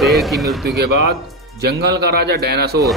शेर की मृत्यु के बाद जंगल का राजा डायनासोर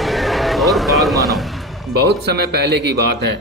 और बाघ मानव। बहुत समय पहले की बात है।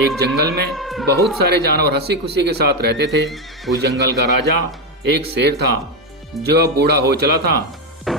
एक जंगल में बहुत सारे जानवर हंसी खुशी के साथ रहते थे। उस जंगल का राजा एक शेर था जो अब बूढ़ा हो चला था।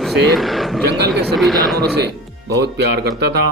शेर जंगल के सभी जानवरों से बहुत प्यार करता था।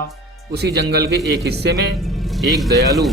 उसी जंगल के एक हिस्से में एक दयालु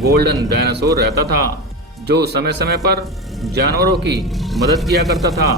गोल्डन डायनासोर रहता था जो समय समय पर जानवरों की मदद किया करता था।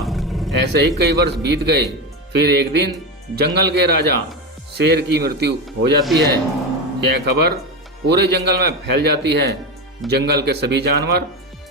ऐसे ही कई वर्ष बीत गए। फिर एक दिन जंगल के राजा शेर की मृत्यु हो जाती है। यह खबर पूरे जंगल में फैल जाती है। जंगल के सभी जानवर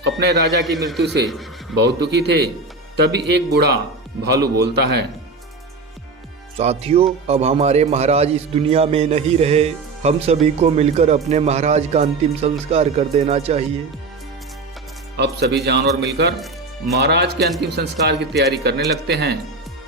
अपने राजा की मृत्यु से बहुत दुखी थे। तभी एक बूढ़ा भालू बोलता है, साथियों, अब हमारे महाराज इस दुनिया में नहीं रहे। हम सभी को मिलकर अपने महाराज का अंतिम संस्कार कर देना चाहिए। अब सभी जानवर मिलकर महाराज के अंतिम संस्कार की तैयारी करने लगते हैं।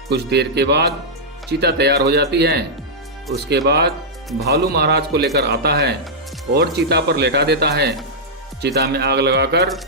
कुछ देर के बाद चिता तैयार हो जाती है। उसके बाद भालू महाराज को लेकर आता है और चिता पर लेटा देता है। चिता में आग लगाकर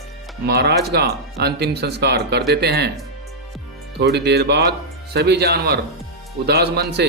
महाराज का अंतिम संस्कार कर देते हैं। थोड़ी देर बाद सभी जानवर उदास मन से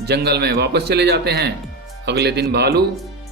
जंगल में वापस चले जाते हैं। अगले दिन भालू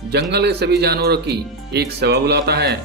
जंगल के सभी जानवरों की एक सभा बुलाता है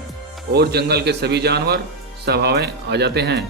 और जंगल के सभी जानवर सभा में आ जाते हैं।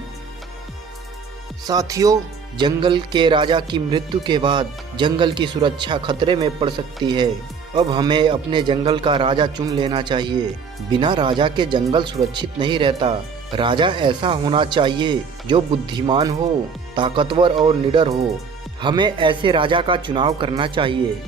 साथियों, जंगल के राजा की मृत्यु के बाद जंगल की सुरक्षा खतरे में पड़ सकती है। अब हमें अपने जंगल का राजा चुन लेना चाहिए। बिना राजा के जंगल सुरक्षित नहीं रहता। राजा ऐसा होना चाहिए जो बुद्धिमान हो, ताकतवर और निडर हो। हमें ऐसे राजा का चुनाव करना चाहिए।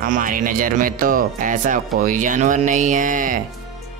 हमारी नज़र में तो ऐसा कोई जानवर नहीं है।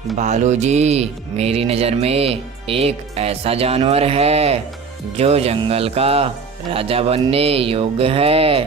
भालू जी, मेरी नज़र में एक ऐसा जानवर है जो जंगल का राजा बनने योग्य है।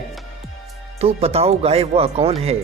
तो बताओ गाय, वह कौन है?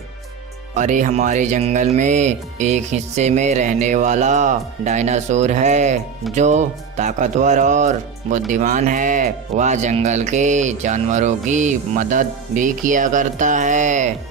अरे हमारे जंगल में एक हिस्से में रहने वाला डायनासोर है जो ताकतवर और बुद्धिमान है। वह जंगल के जानवरों की मदद भी किया करता है।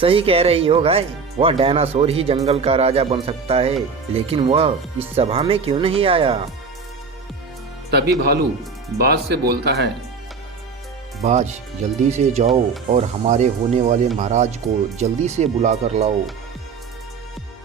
सही कह रही हो गाय, वह डायनासोर ही जंगल का राजा बन सकता है। लेकिन वह इस सभा में क्यों नहीं आया? तभी भालू बाज से बोलता है, बाज, जल्दी से जाओ और हमारे होने वाले महाराज को जल्दी से बुला कर लाओ।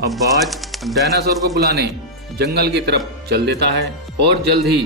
अब बाज डायनासोर को बुलाने जंगल की तरफ चल देता है और जल्द ही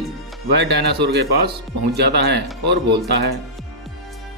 वह डायनासोर के पास पहुंच जाता है और बोलता है,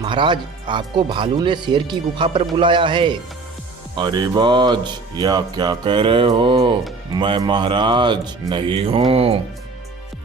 महाराज, आपको भालू ने शेर की गुफा पर बुलाया है। अरे बाज, या क्या कह रहे हो? मैं महाराज नहीं हूँ।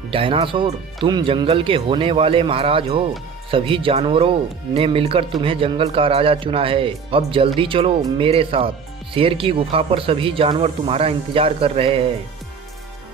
डायनासोर, तुम जंगल के होने वाले महाराज हो। सभी जानवरों ने मिलकर तुम्हें जंगल का राजा चुना है। अब जल्दी चलो मेरे साथ। शेर की गुफा पर सभी जानवर तुम्हारा इंतजार कर रहे हैं।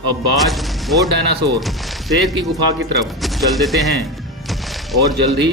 अब बाज और डायनासोर शेर की गुफा की तरफ चल देते हैं और जल्द ही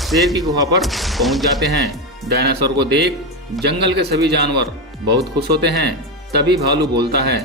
शेर की गुफा पर पहुंच जाते हैं। डायनासोर को देख जंगल के सभी जानवर बहुत खुश होते हैं। तभी भालू बोलता है,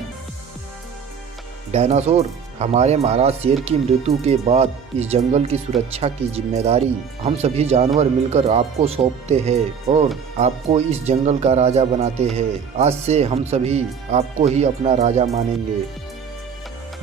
डायनासोर, हमारे महाराज शेर की मृत्यु के बाद इस जंगल की सुरक्षा की जिम्मेदारी हम सभी जानवर मिलकर आपको सौंपते हैं और आपको इस जंगल का राजा बनाते हैं। आज से हम सभी आपको ही अपना राजा मानेंगे।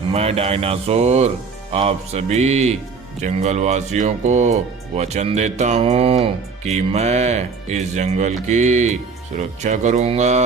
मैं डायनासोर आप सभी जंगल वासियों को वचन देता हूँ कि मैं इस जंगल की सुरक्षा करूँगा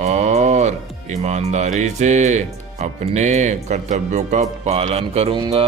और ईमानदारी से अपने कर्तव्यों का पालन करूँगा।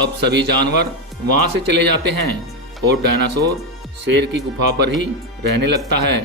अब सभी जानवर वहां से चले जाते हैं और डायनासोर शेर की गुफा पर ही रहने लगता है।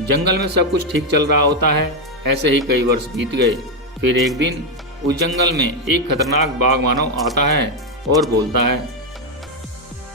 जंगल में सब कुछ ठीक चल रहा होता है। ऐसे ही कई वर्ष बीत गए। फिर एक दिन उस जंगल में एक खतरनाक बाघ मानव आता है और बोलता है,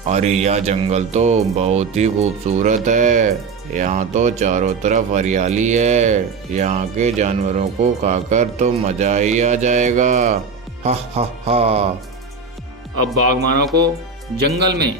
अरे यह जंगल तो बहुत ही खूबसूरत है। यहाँ तो चारों तरफ हरियाली है। यहाँ के जानवरों को खाकर तो मजा ही आ जाएगा। हा हा हा। अब बाघ मानव को जंगल में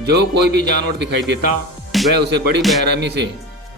जो कोई भी जानवर दिखाई देता वह उसे बड़ी बेरहमी से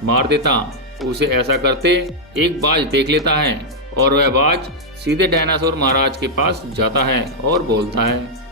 मार देता। उसे ऐसा करते एक बाज देख लेता है और वह बाज सीधे डायनासोर महाराज के पास जाता है और बोलता है,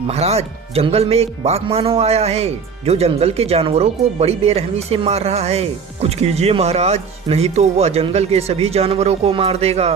महाराज, जंगल में एक बाघ मानव आया है जो जंगल के जानवरों को बड़ी बेरहमी से मार रहा है। कुछ कीजिए महाराज, नहीं तो वह जंगल के सभी जानवरों को मार देगा।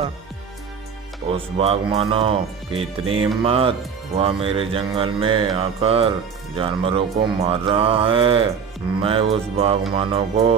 उस बाघमानव की इतनी हिम्मत, वह मेरे जंगल में आकर जानवरों को मार रहा है। मैं उस बाघमानव को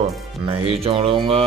नहीं छोड़ूंगा।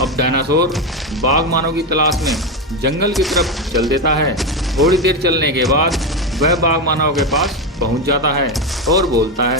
अब डायनासोर बाघ मानव की तलाश में जंगल की तरफ चल देता है। थोड़ी देर चलने के बाद वह बाघ मानव के पास पहुंच जाता है और बोलता है,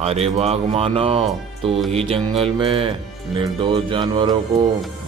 अरे बाघमानव, तू ही जंगल में निर्दोष जानवरों को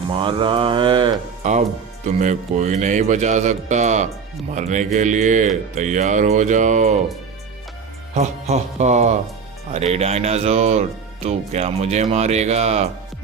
मार रहा है। अब तुम्हें कोई नहीं बचा सकता। मरने के लिए तैयार हो जाओ। हा हा हा। अरे डायनासोर, तू क्या मुझे मारेगा?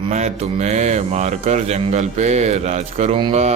मैं तुम्हें मारकर जंगल पे राज करूंगा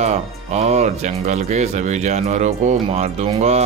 और जंगल के सभी जानवरों को मार दूंगा।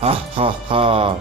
हा हा हा।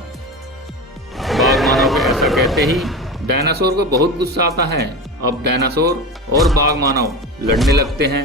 बाघ मानव के ऐसा कहते ही डायनासोर को बहुत गुस्सा आता है। अब डायनासोर और बाघ मानव लड़ने लगते हैं।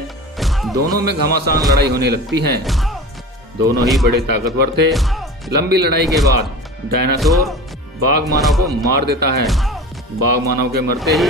दोनों में घमासान लड़ाई होने लगती है। दोनों ही बड़े ताकतवर थे। लंबी लड़ाई के बाद डायनासोर बाघ मानव को मार देता है। बाघ मानव के मरते ही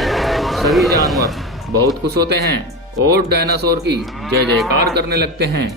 सभी जानवर बहुत खुश होते हैं और डायनासोर की जय जयकार करने लगते हैं।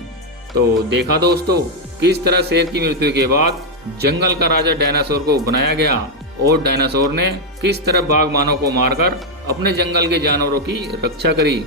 तो देखा दोस्तों, किस तरह शेर की मृत्यु के बाद जंगल का राजा डायनासोर को बनाया गया और डायनासोर ने किस तरह बाघ मानव को मारकर अपने जंगल के जानवरों की रक्षा करी।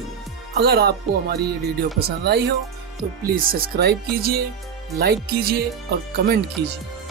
अगर आपको हमारी ये वीडियो पसंद आई हो तो प्लीज़ सब्सक्राइब कीजिए, लाइक कीजिए और कमेंट कीजिए।